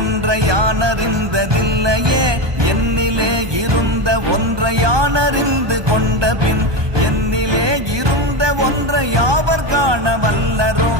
ஒன்றை யானறிந்ததில்லையே என்னிலே இருந்த ஒன்றை யானறிந்து கொண்ட பின் என்னிலே இருந்த ஒன்றை யாவர் காண வல்லரோ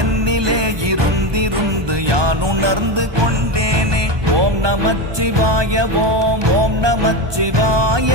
என்னிலே இருந்திருந்து யான் உணர்ந்து கொண்டேனே. ஓம் நமச்சிவாய ஓம் ஓம் நமச்சிவாய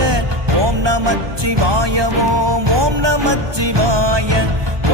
ஓம் நமச்சிவாய ஓம் ஓம் நமச்சிவாய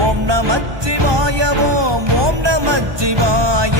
ஓம் நமச்சிவாய ஓம் ஓம் நமச்சிவாய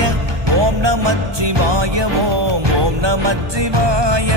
ஓம் நமச்சிவாய ஓம் ஓம் நமச்சிவாய.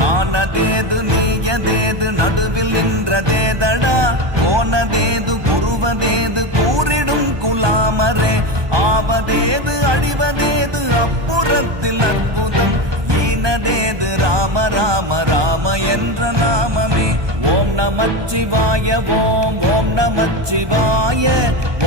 மானதேது நீயதேது நடுவில் நின்றதேதடா போனதேது புருவதேது கூறிடும் குலாமரே ஆவதேது அழிவதேது அப்புறத்தில் அற்புதம் ஈனதேது ராம ராம ராம என்ற நாமமே. ஓம் நமச்சிவாய ஓம் ஓம் நமச்சிவாய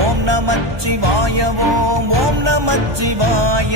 ஓம் நமச்சிவாய ஓம்